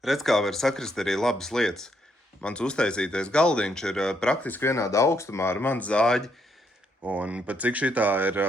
Redz, kā var sakrist arī labas lietas. Mans uztaisītais galdiņš ir praktiski vienāda augstumā ar manu zāģi. Un pat cik šitā ir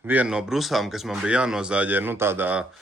viena no brusām, kas man bija jānozāģē, tādā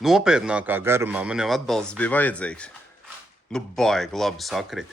nopietnākā garumā, man jau atbalsts bija vajadzīgs. Baigi labi sakrit.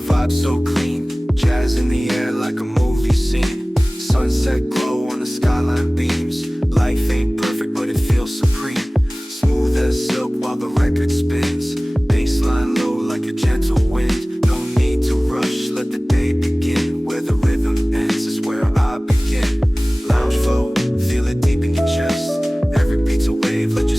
Vibe so clean, jazz in the air like a movie scene. Sunset glow on the skyline beams. Life ain't perfect, but it feels supreme. Smooth as silk while the record spins. Bassline low like a gentle wind. No need to rush, let the day begin. Where the rhythm ends is where I begin. Lounge flow, feel it deep in your chest. Every beat's a wave, let your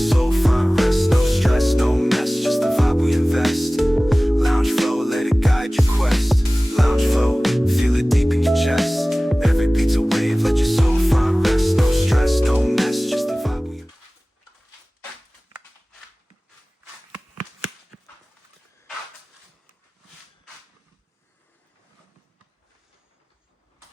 soul find rest. No stress, no mess, just the vibe we invest. Lounge flow, let it guide your quest. Lounge flow, feel it deep in your chest. Every beat's a wave, let your soul find rest. No stress, no mess, just the vibe we invest.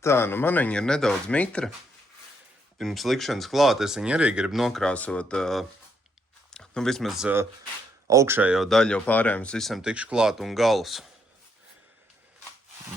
Tā, man viņa ir nedaudz mitra. Pirms likšanas klāt es viņu arī gribu nokrāsot, vismaz augšējo daļu, jo pārējiem visam tikšu klāt un galus.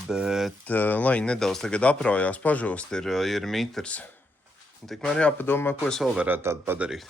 Bet, lai viņi nedaudz tagad apraujās pažūst, ir mitrs. Tikmēr jāpadomā, ko es vēl varētu tādu padarīt.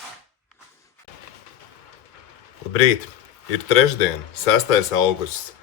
Labrīt! Ir trešdien, 6. augusts.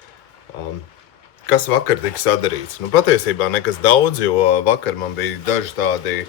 Kas vakar tika sadarīts? Patiesībā nekas daudz, jo vakar man bija daži tādi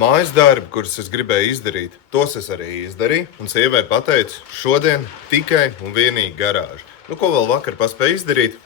mājas darbi, kurus es gribēju izdarīt. Tos es arī izdarīju, un sievai pateicu, šodien tikai un vienīgi garāža. Ko vēl vakar paspēju izdarīt?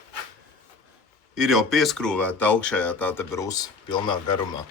Ir jau pieskrūvēta augšējā tā te brusa, pilnā garumā.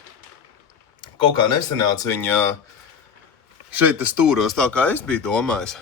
Kaut kā nesanāca viņa šeit stūros tā, kā es biju domājis.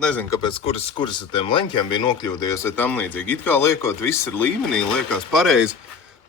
Nezinu, kāpēc, kuras ar tiem leņķiem bija nokļūdījies vai tam līdzīgi. It kā liekot, viss ir līmenī, liekas pareizi,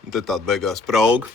un tad tāda beigās prauga.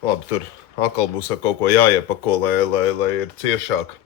Labi, tur atkal būs ar kaut ko jāiepako, lai ir ciešāk.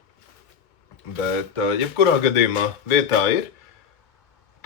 Bet, jebkurā gadījumā vietā ir,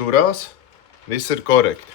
turās, viss ir korekti.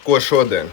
Ko šodien?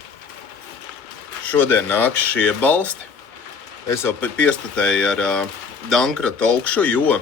Šodien nāks šie balsti. Es jau piestatēju ar dankratu augšu, jo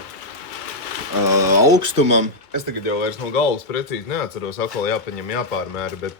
augstumam. Es tagad jau vairs no galvas precīzi neatceros, atkal jāpaņem, jāpārmēra, bet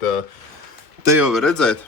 te jau var redzēt,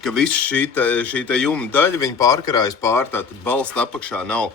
ka viss šī te juma daļa viņa pārkarājas pār, tātad balsta apakšā nav.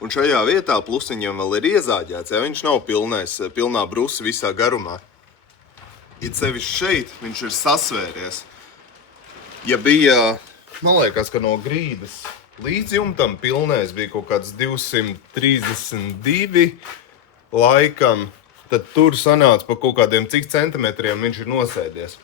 Un šajā vietā plusiņam vēl ir iezāģēts, ja viņš nav pilnā brusa visā garumā. It sevišķi šeit viņš ir sasvēries. Ja bija, man liekas, ka no grīdas līdz jumtam pilnais bija kaut kāds 232 laikam, tad tur sanāca pa kaut kādiem cik centimetriem viņš ir nosēdies.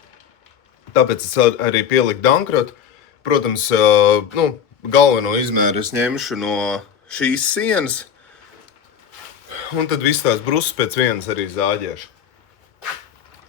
Tāpēc es arī pieliku dankratu. Protams, galveno izmēru es ņemšu no šīs sienas, un tad viss tās brusas pēc vienas arī zāģēšu.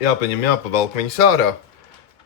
Jāpaņem, jāpavelk viņas ārā,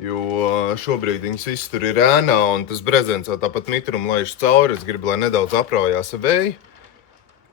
jo šobrīd viņas viss tur ir ēnā, un tas brezents jau tāpat mitrumu laiž cauri. Es gribu, lai nedaudz apraujās ar vēju.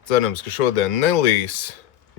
Cerams, ka šodien nelīs,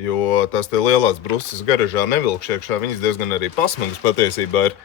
jo tās te lielās brusas garažā nevilkšu iekšā. Viņas diezgan arī pasmagas patiesībā ir.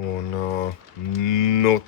Un,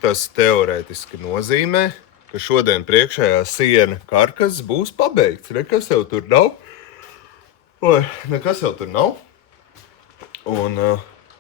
tas teorētiski nozīmē, ka šodien priekšējā siena karkas būs pabeigts. Nekas jau tur nav. Nekas jau tur nav. Un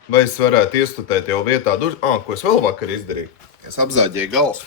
vai es varētu iestutēt jau vietā durvis? Ko es vēl vakar izdarīju? Es apzāģēju galus.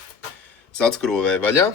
Es atskrūvēju vaļā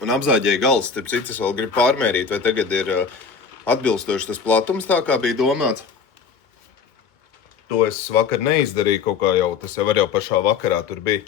un apzāģēju galus. Starp citu, es vēl gribu pārmērīt, vai tagad ir atbilstoši tas platums tā, kā bija domāts. To es vakar neizdarīju kaut kā jau, tas jau pašā vakarā tur bija.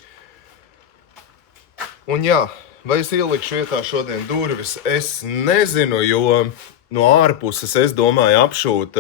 Un jā, vai es ielikšu vietā šodien durvis? Es nezinu, jo no ārpuses es domāju apšūt,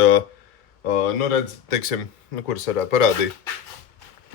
redz, teiksim, kuras varētu parādīt,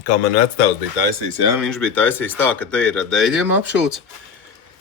kā man vectēvs bija taisījis. Ja? Viņš bija taisījis tā, ka te ir ar dēļiem apšūts,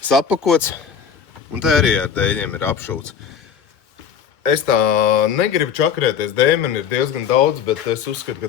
sapakots, un te arī ar dēļiem ir apšūts. Es tā negribu čakrēties, dēļ man ir diezgan daudz, bet es uzskatu, ka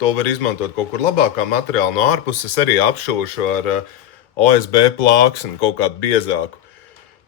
to var izmantot kaut kur labākā materiāla. No ārpuses arī apšūšu ar OSB plāksni kaut kādu biezāku.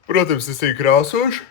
Protams, es ir krāsošu.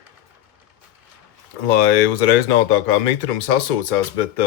lai uzreiz nav tā kā mitrums sasūcās, bet,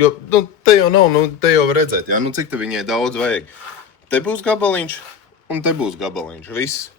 jo, nu, te jau nav, nu, te jau var redzēt, jā, nu, cik te viņai daudz vajag. Te būs gabaliņš, un te būs gabaliņš, viss.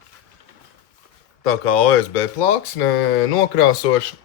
Tā kā OSB plāksne nokrāsoša,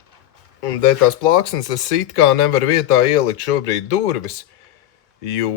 un dēļ tās plāksnes es it kā nevaru vietā ielikt šobrīd durvis, jo,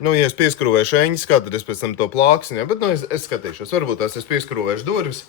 nu, ja es pieskrūvēšu eņģis, kā tad es pēc tam to plāksni, ja, bet, nu, es skatīšos, varbūt tās es pieskrūvēšu durvis,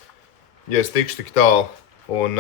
ja es tikšu tik tālu, un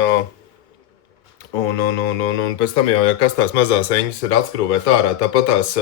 pēc tam jau, ja kas tās mazās eņģis ir atskrūvēt ārā, tāpat tās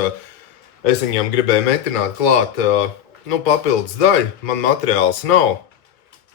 es viņam gribēju metināt klāt, nu, papildus daļu, man materiāls nav,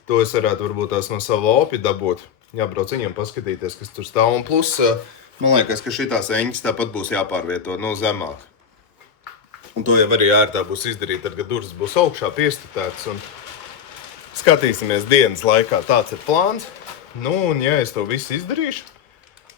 to es varētu varbūt tās no sava opja dabūt, jābrauc viņam paskatīties, kas tur stāv, un plus, man liekas, ka šitās eņģis tāpat būs jāpārvieto, no zemāk. Un to jau arī ērtā būs izdarīt, tad, kad durvis būs augšā piestutēts, un skatīsimies dienas laikā, tāds ir plāns. Nu, un ja es to visu izdarīšu,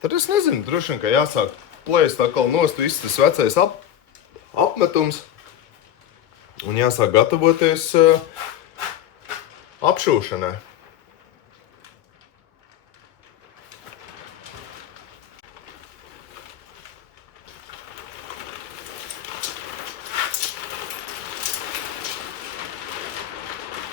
tad es nezinu, droši vien, ka jāsāk plēst atkal nost viss tas vecais apmetums, un jāsāk gatavoties apšūšanai.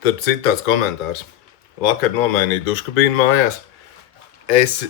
Tad citāds komentārs. Vakar nomainīju duškabīnu mājās. Es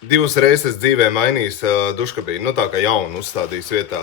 2 reizes dzīvē mainījis duškabīnu, nu tā kā jaunu uzstādījis vietā.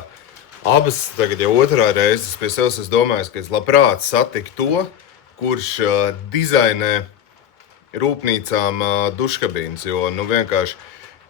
Abas tagad jau 2. reizes pie sevis es domāju, ka es labprāt satiku to, kurš dizainē rūpnīcām duškabīnas, jo nu vienkārši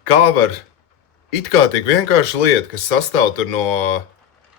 kā var it kā tik vienkārši lieta, kas sastāv tur no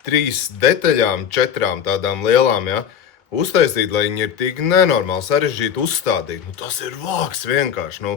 3 detaļām, 4 tādām lielām, ja, uztaisīt, lai viņi ir tik nenormāli sarežģīti uzstādīt. Nu, tas ir vāks vienkārši. Nu,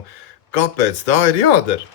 kāpēc tā ir jādara?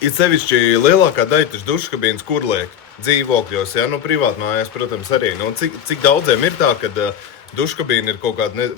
Ir sevišķi lielākā daļa taču duškabīnas, kur liek dzīvokļos, ja, nu, privātmājās, protams, arī. Nu, cik daudziem ir tā, kad duškabīna ir kaut kāda,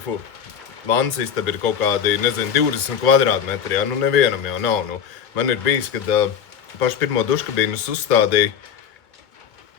vannas istaba ir kaut kādi, nezinu, 20 kvadrātmetri, ja, nu, nevienam jau nav. Nu, man ir bijis, kad pašu pirmo duškabīnu uzstādīju.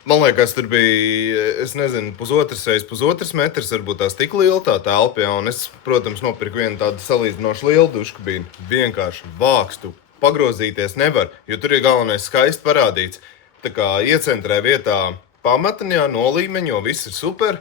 Man liekas, tur bija, es nezinu, pusotrs metrs, varbūt tās tik liela tā telpa, ja, un es, protams, nopirku vienu tādu salīdzinoši lielu duškabīnu. Vienkārši vākstu, pagrozīties nevar, jo tur ir galvenais skaisti parādīts. Tā kā iecentrē vietā pamatni, nolīmeņo, viss ir super,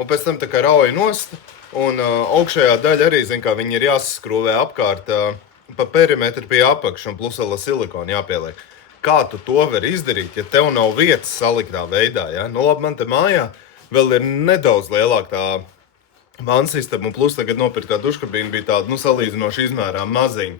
un pēc tam tā kā rauja nost, un augšējā daļa arī, zin kā, viņi ir jāsaskrūvē apkārt pa perimetru pie apakša, un plus vēl silikonu jāpieliek. Kā tu to vari izdarīt, ja tev nav vietas saliktā veidā, ja? Nu labi, man te mājā vēl ir nedaudz lielāk tā vannas istaba, un plus tagad nopirktā duškabīna bija tāda, nu, salīdzinoši izmērā maziņa.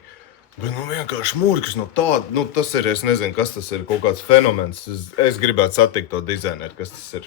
Bet, nu, vienkārši mūrkas, nu, tāda, nu, tas ir, es nezinu, kas tas ir, kaut kāds fenomens. Es gribētu satikt to dizaineru, kas tas ir.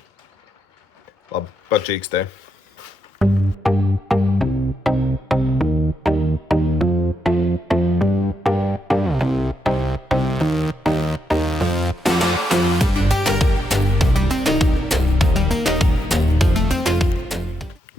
Labi, pačīkstē.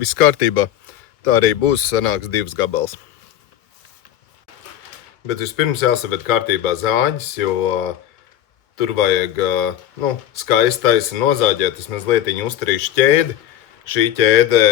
Viss kārtībā. Tā arī būs, sanāks 2 gabals. Bet vispirms jāsaved kārtībā zāģis, jo tur vajag, nu, skaisti taisi nozāģēt. Es mazliet uztarīšu ķēdi. Šī ķēde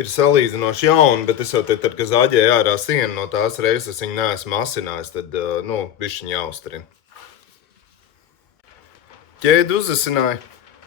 ir salīdzinoši jauna, bet es jau tad, kad zāģēju ārā sienu, no tās reizes viņu neesmu asinājis, tad, nu, bišķiņ jāuztarina. Ķēdi uzasināju.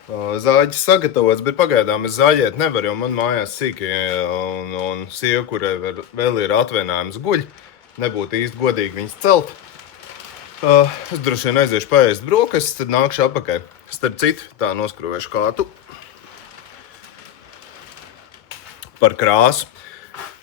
Zāģis sagatavots, bet pagaidām es zāģēt nevaru, jo man mājās sīki un sieva, kurai vēl ir atvainājums guļ. Nebūtu īsti godīgi viņas celt. Es droši vien aiziešu paēst brokastis, tad nākšu apakai. Starp citu, tā noskrūvēšu kātu. Par krāsu.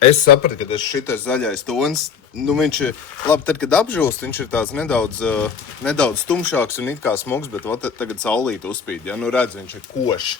Es sapratu, ka šitais zaļais tons, nu viņš ir, labi, tad, kad apžūst, viņš ir tāds nedaudz tumšāks un it kā smugs, bet tagad saulīte uzspīd, ja, nu redz, viņš ir košs,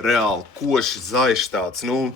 reāli košs, zaļš tāds, nu,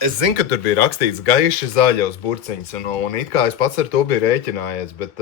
es zinu, ka tur bija rakstīts gaiši zaļos burciņas, un it kā es pats ar to biju rēķinājies, bet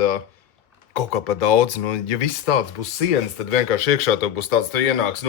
kaut kā pa daudz. Nu, ja viss tāds būs sienas, tad vienkārši iekšā tev būs tāds, tev ienāks,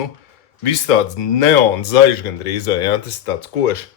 viss tāds neons zaļš gandrīz, ja? Tas ir tāds košs.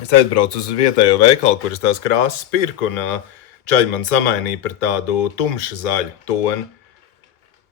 Es aizbraucu uz vietējo veikalu, kur es tās krāsas pirku, un čaļi man samainīja par tādu tumšu zaļu toni.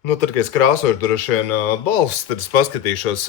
Tad, kad es krāsoju droši vien balsis, tad es paskatīšos,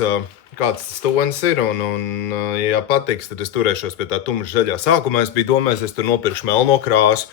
kāds tas tonis ir, un ja patiks, tad es turēšos pie tā tumša zaļā. Sākumā es biju domājis, es tur nopirkšu melno krāsu,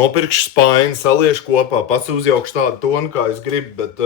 nopirkšu spaini, saliešu kopā, pats uzjaukšu tādu tonu, kā es gribu, bet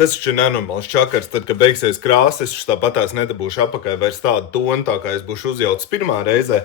tas ir nenormāls čakars. Tad, kad beigsies krāsa, es tāpatās nedabūšu apakai vairs tādu tonu, tā kā es būšu uzjaucis pirmā reizē.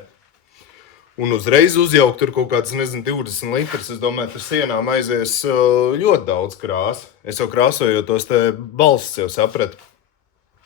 Un uzreiz uzjaukt tur kaut kāds, 20 litrus. Es domāju, tur sienām aizies ļoti daudz krāsa. Es jau krāsojot tos te balsis jau sapratu,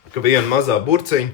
ka viena mazā burciņa,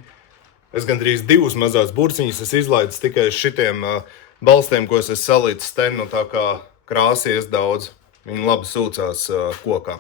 es gandrīz 2 mazās burciņas es izlaidu tikai šitiem balstiem, ko es esmu salīdzis te, tā kā krāsa ies daudz. Viņi labi sūcās kokā.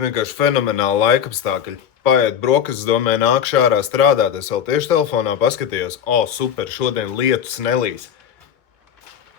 Vienkārši fenomenāli laikapstākļi. Paiet brokastis, domāju, nākšu ārā strādāt. Es vēl tieši telefonā paskatījos. Super, šodien lietus nelīs.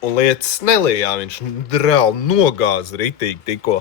Un lietus nelījā, viņš reāli nogāza ritīgi tikko.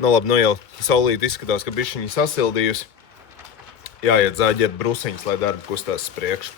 Labi, jau saulīt izskatās, ka bišķiņi sasildījusi. Jāiet zāģēt brusiņas, lai darbi kustās priekšu.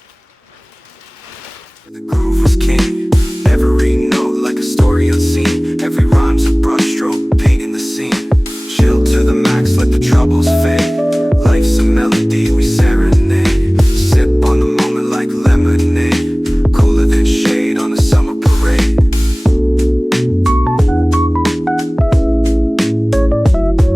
The groove was king. Every note like a story unseen. Every rhyme's a brushstroke, painting the scene. Chill to the max, let the troubles fade. Life's a melody, we serenade. Sip on the moment like lemonade. Cooler than shade on a summer parade.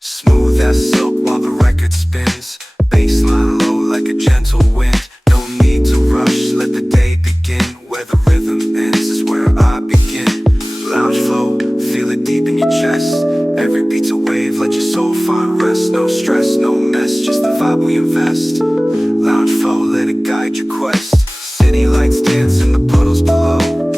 Smooth as silk while the record spins. Bassline low like a gentle wind. No need to rush, let the day begin. Where the rhythm ends is where I begin. Lounge flow, feel it deep in your chest. Every beat's a wave, let your soul find rest. No stress, no mess, just the vibe we invest. Lounge flow, let it guide your quest. City lights dance in the puddles below.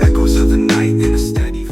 Echoes of the night in a steady.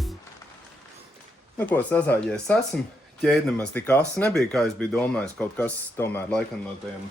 Ko sazāģies esmu? Ķēde nemaz tik asa nebija, kā es biju domājis. Kaut kas tomēr laikam no tiem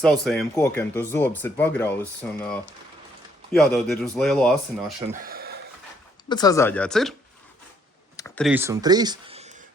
sausajiem kokiem tos zobus ir pagrauzis un jādod ir uz lielo asināšanu. Bet sazāģēts ir. 3 un 3.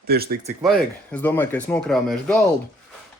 Tieši tik, cik vajag. Es domāju, ka es nokrāmēšu galdu,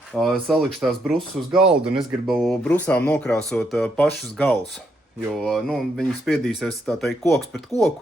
salikšu tās brusas uz galdu un es gribu brusām nokrāsot pašus galus. Jo, viņi spiedīsies tā teikt koks pret koku.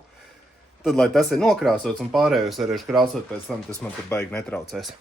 Tad, lai tas ir nokrāsots un pārējos varēšu krāsot pēc tam, tas man tur baigi netraucēs.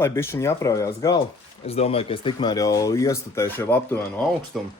Lai bišķiņi apraujās galu, es domāju, ka es tikmēr jau iestutēšu jau aptuvenu augstumu.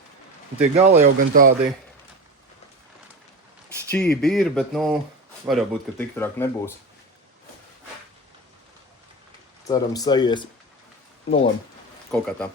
Un tie gali jau gan tādi šķībi ir, bet, var jau būt, ka tik traki nebūs. Cerams, sajies. Labi, kaut kā tā.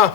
kā?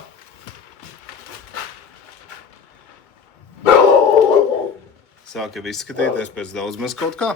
Sāk jau izskatīties pēc daudz maz kaut kā.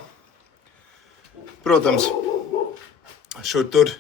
Protams, šur tur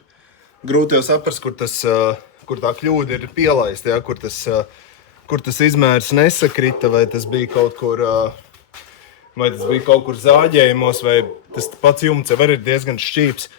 grūti jau saprast, kur tā kļūda ir pielaista, ja? Kur tas izmērs nesakrita, vai tas bija kaut kur, zāģējumos, vai tas pats jumts jau arī ir diezgan šķīps.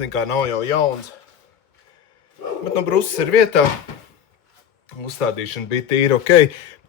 Zin kā, nav jau jauns. Bet brusas ir vietā. Uzstādīšana bija tīra ok.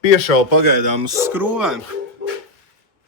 Piešauju pagaidām uz skrūvēm,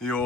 jo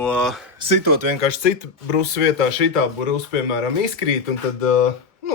sitot vienkārši citu brusu vietā šitā brusu, piemēram, izkrīt, un tad,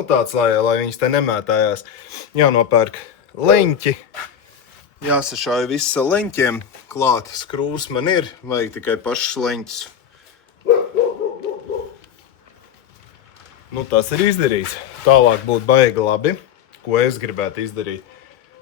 tāds, lai viņas te nemētājās. Jānopērk leņķi, jāsašāja viss ar leņķiem klāt. Skrūvs man ir, vajag tikai pašas leņķis. Tas ir izdarīts. Tālāk būtu baigi labi, ko es gribētu izdarīt.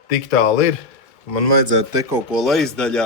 Tik tālu ir. Man vajadzētu te kaut ko lejasdaļā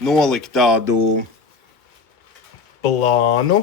nolikt tādu plānu,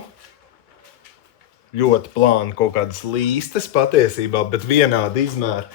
ļoti plānu, kaut kādas līstes patiesībā, bet vienādi izmēri,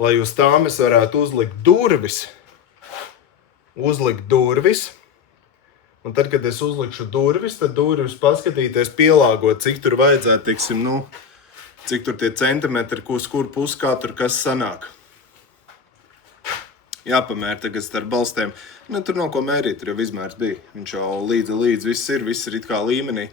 lai uz tām es varētu uzlikt durvis. Un tad, kad es uzlikšu durvis, tad durvis paskatīties, pielāgot, cik tur vajadzētu, teiksim, cik tur tie centimetri, kur pus kā tur kas sanāk. Jāpamēr tagad starp balstiem. Tur nav ko mērīt, tur jau izmērs bija. Viņš jau līdzi viss ir it kā līmenī.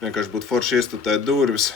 Vienkārši būtu forši iestutēt durvis.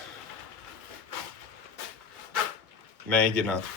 Mēģināt.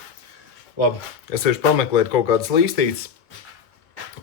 Labi, es vienkārši pameklēt kaut kādas līstītes.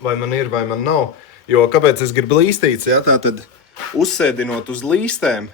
Vai man ir, vai man nav. Jo kāpēc es gribu līstītes? Ja? Tātad uzsēdinot uz līstēm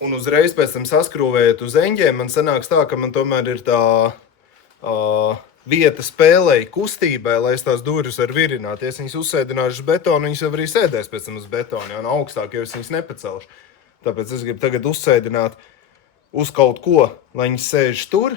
un uzreiz pēc tam saskrūvējot uz eņģiem, man sanāks tā, ka man tomēr ir tā... vieta spēlēji kustībai, lai es tās durvis var virināt. Ja es viņas uzsēdināšu uz betonu, viņas jau arī sēdēs pēc tam uz betonu, un augstāk, jo es viņas nepacelšu. Tāpēc es gribu tagad uzsēdināt uz kaut ko, lai viņas sēž tur,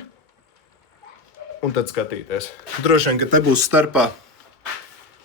un tad skatīties. Droši vien, ka te būs starpā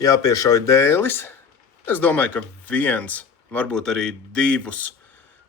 jāpiešauj dēlis. Es domāju, ka viens, varbūt arī divus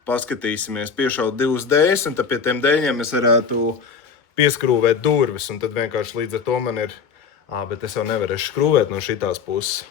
paskatīsimies, piešaut divus dēļus, un tad pie tiem dēļiem es varētu pieskrūvēt durvis, un tad vienkārši līdz ar to man ir... bet es jau nevarēšu skrūvēt no šitās puses.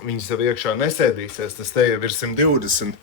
Viņas jau iekšā nesēdīsies, tas te jau ir 120,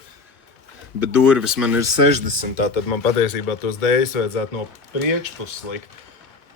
bet durvis man ir 60, tātad man patiesībā tos dēļus vajadzētu no priekšpuses likt.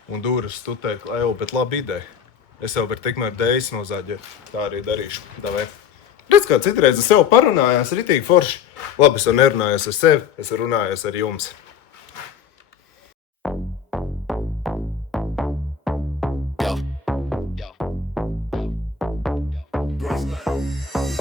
Un durvis tu teik, bet labi ideja. Es jau varu tikmēr dēļus nozāģēt, tā arī darīšu. Davai. Redz, kā citreiz es sev parunājās, ritīgi forši. Labi, es jau nerunājos ar sevi, es runājos ar jums.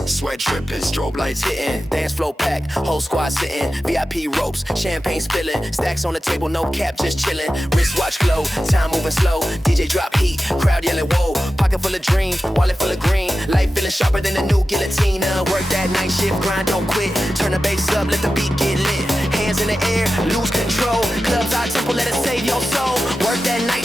Sweat dripping, strobe lights hitting, dance floor packed, whole squad sitting, VIP ropes, champagne spilling, stacks on the table, no cap, just chilling, wristwatch glow, time moving slow, DJ drop heat, crowd yelling whoa, pocket full of dreams, wallet full of green, life feeling sharper than a new guillotine, work that night shift, grind, don't quit, turn the bass up, let the beat get lit, hands in the air, lose control, clubs our temple, let it save your soul, work that night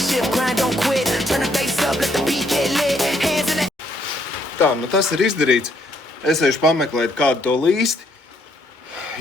shift, grind, don't quit, turn the bass up, let the beat get lit, hands in the... Tā, tas ir izdarīts. Es eju pameklēt kādu to līsti.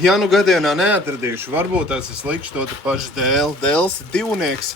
Ja gadienā neatradīšu, varbūt es likšu to pašu dēli. Dēls ir divnieks.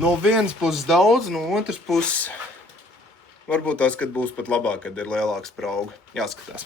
No vienas puses daudz, no otras puses varbūt tās, kad būs pat labāk, kad ir lielāks sprauga. Jāskatās.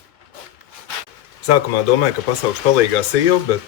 Sākumā domāju, ka pasaukšu palīgā sievu, bet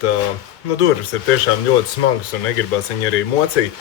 durvis ir tiešām ļoti smagas un negribās viņu arī mocīt.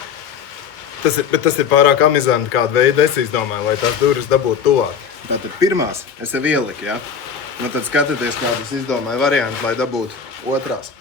Bet tas ir pārāk amizanti, kādu veidu es izdomāju, lai tās durvis dabūtu tuvāk. Tātad pirmās es jau ieliku, ja? Tad skatieties, kādas izdomāju variantu, lai dabūtu otrās.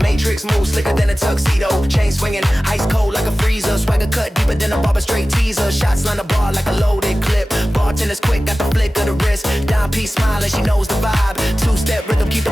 Matrix move slicker than a tuxedo, chain swinging, ice cold like a freezer, swagger cut deeper than a barber straight teaser, shots line the bar like a loaded clip, bartender's quick, got the flick of the wrist, dime piece smiling, she knows the vibe, two-step rhythm, keep the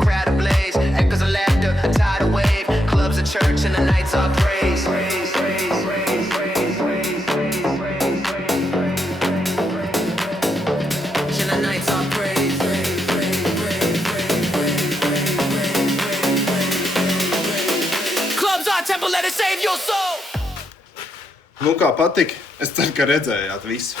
Nu, kā patika? Es ceru, ka redzējāt visu.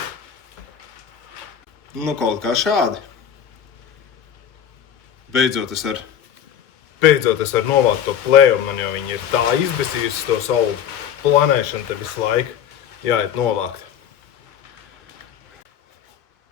Nu, kaut kā šādi. Beidzot es varu novākt to plēju, man jau viņi ir tā izbesījusi to savu planēšanu te visu laiku. Jāiet novākt.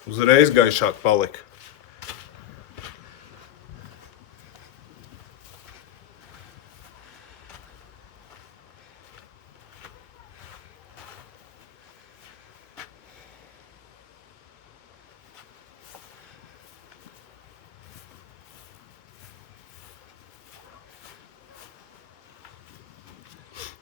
Uzreiz gaišāk palika.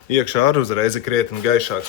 Iekšā arī uzreiz ir krietni gaišāks.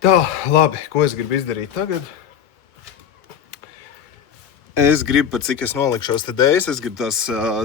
Tā, labi, ko es gribu izdarīt tagad? Es gribu, pat cik es nolikšos te dēļas, es gribu tās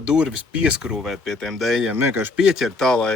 durvis pieskrūvēt pie tiem dēļiem. Vienkārši pieķert tā, lai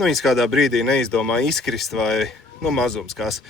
viņas kādā brīdī neizdomā izkrist vai mazums kas.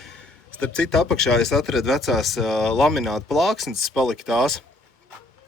Starp citu apakšā es atradu vecās lamināta plāksnes, palika tās,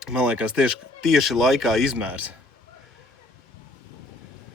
man liekas, tieši laikā izmērs.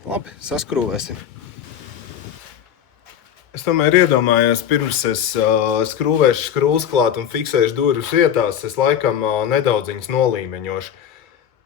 Labi, saskrūvēsim. Es tomēr iedomājos, pirms es skrūvēšu skrūvus klāt un fiksēšu durvis vietās, es laikam nedaudz viņas nolīmeņošu.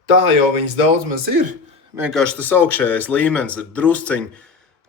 Tā jau viņas daudz maz ir. Vienkārši tas augšējais līmenis ir drusciņi.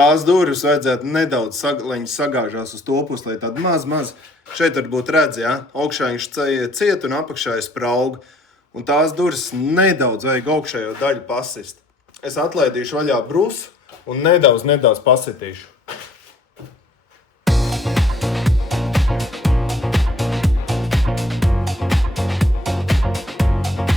Tās durvis vajadzētu nedaudz, lai viņas sagāžās uz to pusi, lai tāda maz. Šeit varbūt redz, ja? Augšā viņš ciet un apakšā ir sprauga. Un tās durvis nedaudz vajag augšējo daļu pasist. Es atlaidīšu vaļā brusu un nedaudz pasitīšu.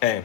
Ej.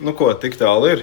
Nu ko, tik tālu ir.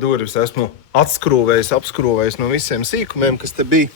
Durvis esmu apskrūvējis no visiem sīkumiem, kas te bija.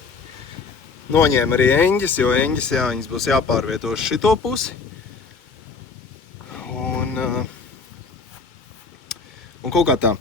Noņēma arī eņģes, jo eņģes, jā, viņas būs jāpārvieto uz šito pusi. Un kaut kā tā.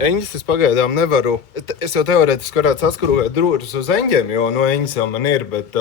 Eņģes es pagaidām nevaru. Es jau teorētiski varētu saskrūvēt durvis uz eņģiem, jo no eņģes jau man ir, bet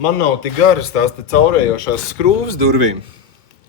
man nav tik garas tās te caurējošās skrūvas durvīm.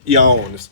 Jaunas.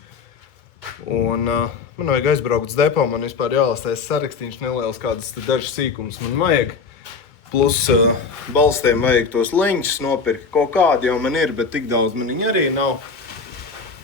Un man vajag aizbraukt uz depo, man vispār jālastais sarakstīns neliels, kādas dažas sīkumus man vajag. Plus balstiem vajag tos leņķus nopirkt. Kaut kādi jau man ir, bet tik daudz man viņi arī nav.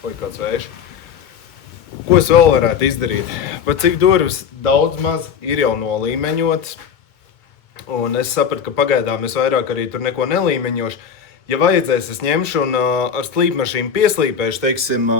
Vai kāds vējš. Ko es vēl varētu izdarīt? Pat cik durvis daudz maz ir jau nolīmeņotas. Un es sapratu, ka pagaidām es vairāk arī tur neko nelīmeņošu. Ja vajadzēs, es ņemšu un ar slīpmašīnu pieslīpēšu, teiksim,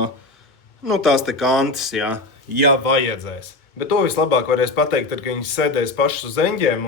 tās te kantas, jā, ja vajadzēs. Bet to vislabāk varēs pateikt, ka viņas sēdēs pašas uz eņģiem,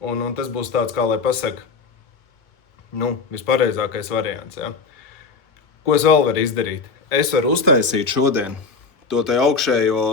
un tas būs tāds, kā lai pasaka, vispareizākais variants, jā. Ko es vēl varu izdarīt? Es varu uztaisīt šodien to te augšējo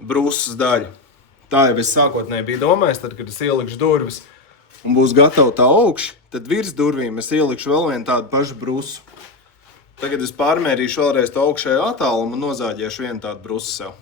brūsas daļu. Tā jau es sākotnēji biju domājis, tad, kad es ielikšu durvis un būs gatava tā augši, tad virs durvīm es ielikšu vēl vienu tādu pašu brusu. Tagad es pārmērīšu vēlreiz to augšējo attālumu un nozāģēšu vienu tādu brusu sev.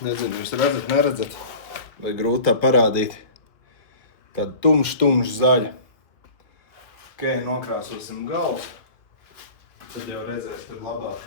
Nezinu, jūs redzat, neredzat, vai grūti tā parādīt. Tāda tumša zaļa. Ok, nokrāsosim galvas. Tad jau redzēs, tad labāk.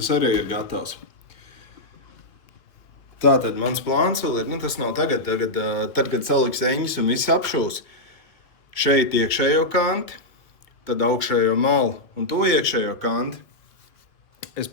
Tas arī ir gatavs. Tātad mans plāns vēl ir, tas nav tagad, tad, kad saliks eņģis un viss apšūs. Šeit iekšējo kanti, tad augšējo malu un to iekšējo kanti. Es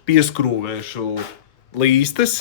pieskrūvēšu līstes.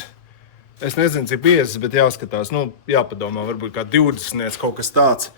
Es nezinu, cik 50, bet jāskatās, jāpadomā, varbūt kā 20 kaut kas tāds.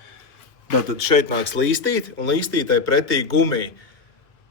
Tātad šeit nāks līstīt un līstītai pretī gumija.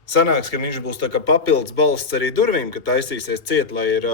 Sanāks, ka viņš būs tā kā papildus balsts arī durvīm, kad taisīsies ciet, lai ir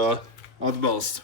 atbalsts.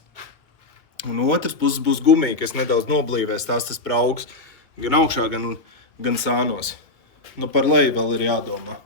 Un otrs puses būs gumija, kas nedaudz noblīvēs tas spraugs gan augšā, gan sānos. Par leju vēl ir jādomā.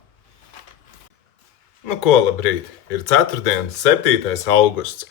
Ko labrīt? Ir 4. 7. augusts.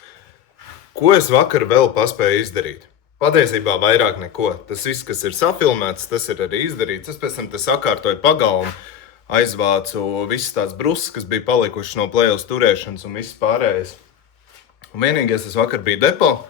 Ko es vakar vēl paspēju izdarīt? Patiesībā vairāk neko. Tas viss, kas ir safilmēts, tas ir arī izdarīts. Es pēc tam te sakārtoju pagalmu. Aizvācu visas tās brusas, kas bija palikušas no play-offs turēšanas un viss pārējais. Un vienīgais es vakar biju depo.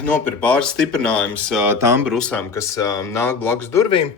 Nopirku pāris stiprinājumus tām brusām, kas nāk blakus durvīm.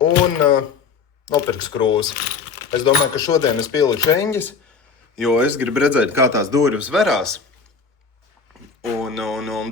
Un nopirku skrūves. Es domāju, ka šodien es pielikšu eņģis, jo es gribu redzēt, kā tās durvis verās. Un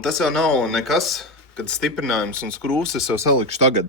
tas jau nav nekas, kad stiprinājums un skrūves es jau salikšu tagad.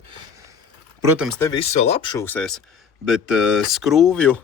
Protams, te viss vēl apšūsies, bet skrūvju,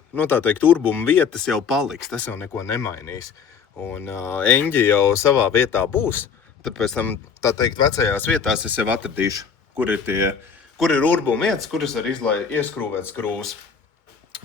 urbumu vietas jau paliks, tas jau neko nemainīs. Un eņģi jau savā vietā būs, tad pēc tam, vecajās vietās es jau atradīšu, kur ir urbumu vietas, kuras var ieskrūvēt skrūvas.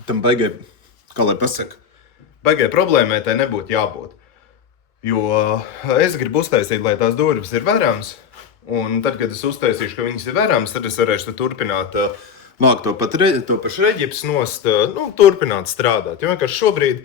Tam baigai, kā lai pasaka, baigai problēmai tai nebūtu jābūt. Jo es gribu uztaisīt, lai tās durvis ir verams. Un tad, kad es uztaisīšu, ka viņas ir verams, tad es varēšu turpināt mākt to pašu reģips nost, turpināt strādāt. Jo vienkārši šobrīd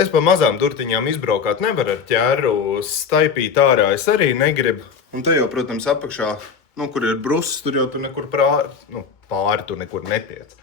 es pa mazām durtiņām izbraukāt nevaru ar ķēru, staipīt ārā es arī negribu. Un te jau, protams, apakšā, kur ir brusas, tur jau tu nekur pāri tu nekur netiec.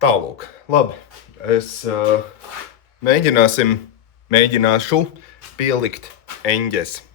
Tālūk, labi, es mēģināšu pielikt eņģes.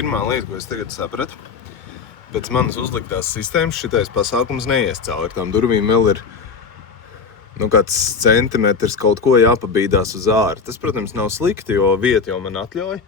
Pirmā lieta, ko es tagad sapratu, pēc manas uzliktās sistēmas šitais pasākums neies cauri. Tām durvīm vēl ir kāds centimetrs kaut ko jāpabīdās uz āri. Tas, protams, nav slikti, jo vieta jau man atļauj.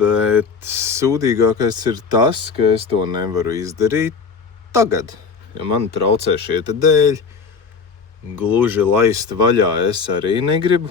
Bet sūdīgākais ir tas, ka es to nevaru izdarīt tagad. Ja man traucē šie te dēļi, gluži laist vaļā es arī negribu.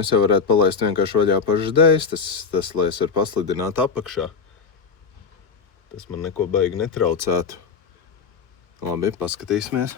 Es jau varētu palaist vienkārši vaļā pašas dēļas, tas, lai es varu paslidināt apakšā. Tas man neko baigi netraucētu. Labi, paskatīsimies.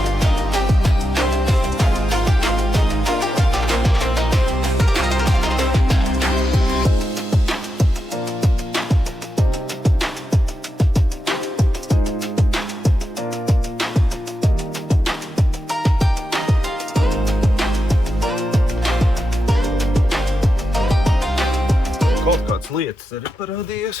Lietas arī parādījās.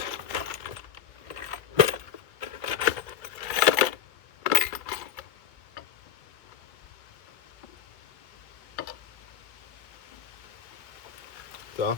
Tā.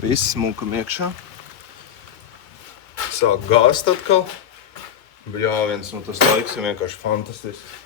Viss smūkam iekšā. sāk gāzt atkal. Jā, viens no tas laiks ir vienkārši fantastisks.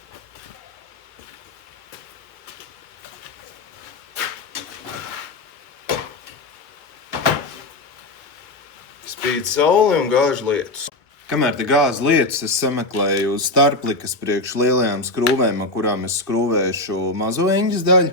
Spīd saule un gāž lietus. Kamēr te gāz lietus, es sameklēju starplikas priekš lielajām skrūvēm, ar kurām es skrūvēšu mazo eņģes daļu.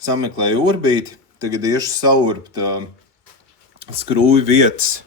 Sameklēju urbīti, tagad iešu saurbt skrūvi vietas.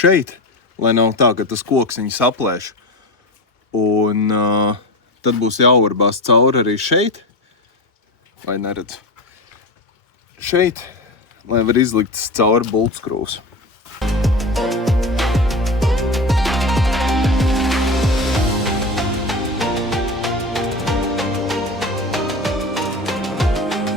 Šeit, lai nav tā, ka tas koks viņu saplēš. Un tad būs jāurbās cauri arī šeit, lai neredz. Šeit, lai var izlikt cauri bultskrūvs.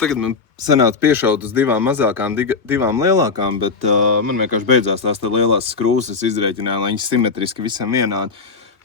Tagad man sanāca piešaut uz divām mazākām, divām lielākām, bet man vienkārši beidzās tās lielās skrūves. Es izrēķināju, lai viņas simetriski visam vienādi.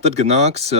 Tad, kad nāks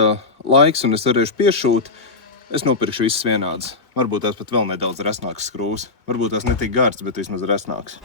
laiks un es varēšu piešūt, es nopirkšu visas vienādas. Varbūt tās pat vēl nedaudz resnākas skrūves. Varbūt tās ne tik gārds, bet vismaz resnākas.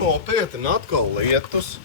Nopietni, atkal lietus.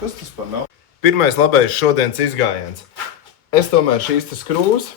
Kas tas par nav? Pirmais labais šodienas izgājiens. Es tomēr šīs skrūves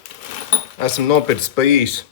esmu nopircis pa īsu.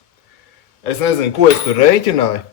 Es nezinu, ko es tur rēķināju.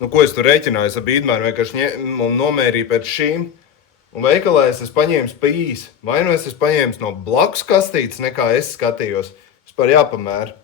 Es ar Bīdmēru vienkārši nomērīju pēc šīm. Un veikalā es paņēmu pa īsu. Vai nu es paņēmu no blakus kastītes, nekā es skatījos. Vispār jāpamēra.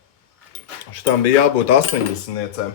Šitām bija jābūt 80.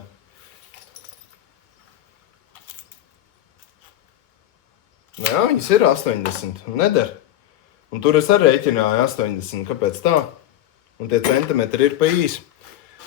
Nu jā, viņas ir 80. Neder. Un tur es arī rēķināju 80. Kāpēc tā? Un tie centimetri ir pa īsi.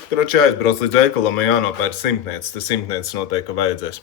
Kroči aizbrauc līdz veikalam un jānopēr 100. Tas 100 noteikti vajadzēs.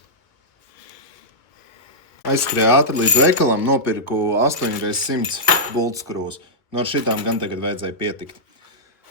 Aizskrēju ātri līdz veikalam, nopirku 8x100 bultskrūvus. No šitām gan tagad vajadzēja pietikt.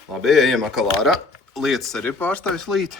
Labi, ejam atkal ārā. Lietas arī ir pārstāvis līt.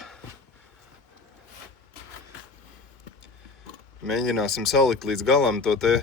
Mēģināsim salikt līdz galam to te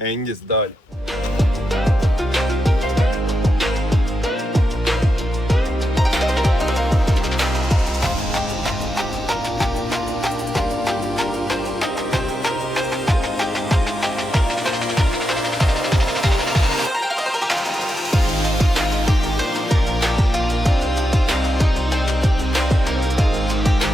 eņģes daļu.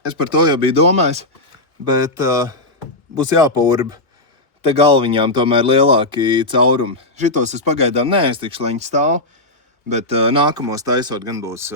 Es par to jau biju domājis, bet būs jāpaurba. Te galviņām tomēr lielāki caurumi. Šitos es pagaidām neaiztikšu, lai viņi stāv, bet nākamos taisot gan būs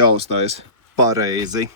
jāuztais pareizi.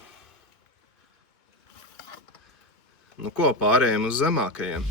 Nu ko, pārējiem uz zemākajiem.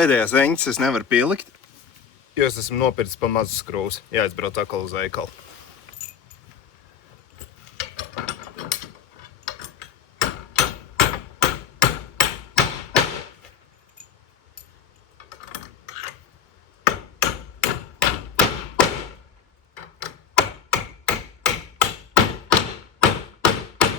pēdējās eņķes es nevaru pielikt? Jo es esmu nopircis pa mazu skrūvs. Jāizbrauc atkal uz veikalu.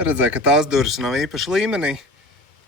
Redzēju, ka tās durvis nav īpaši līmenī,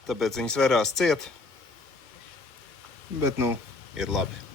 tāpēc viņas verās ciet. Bet, nu, ir labi.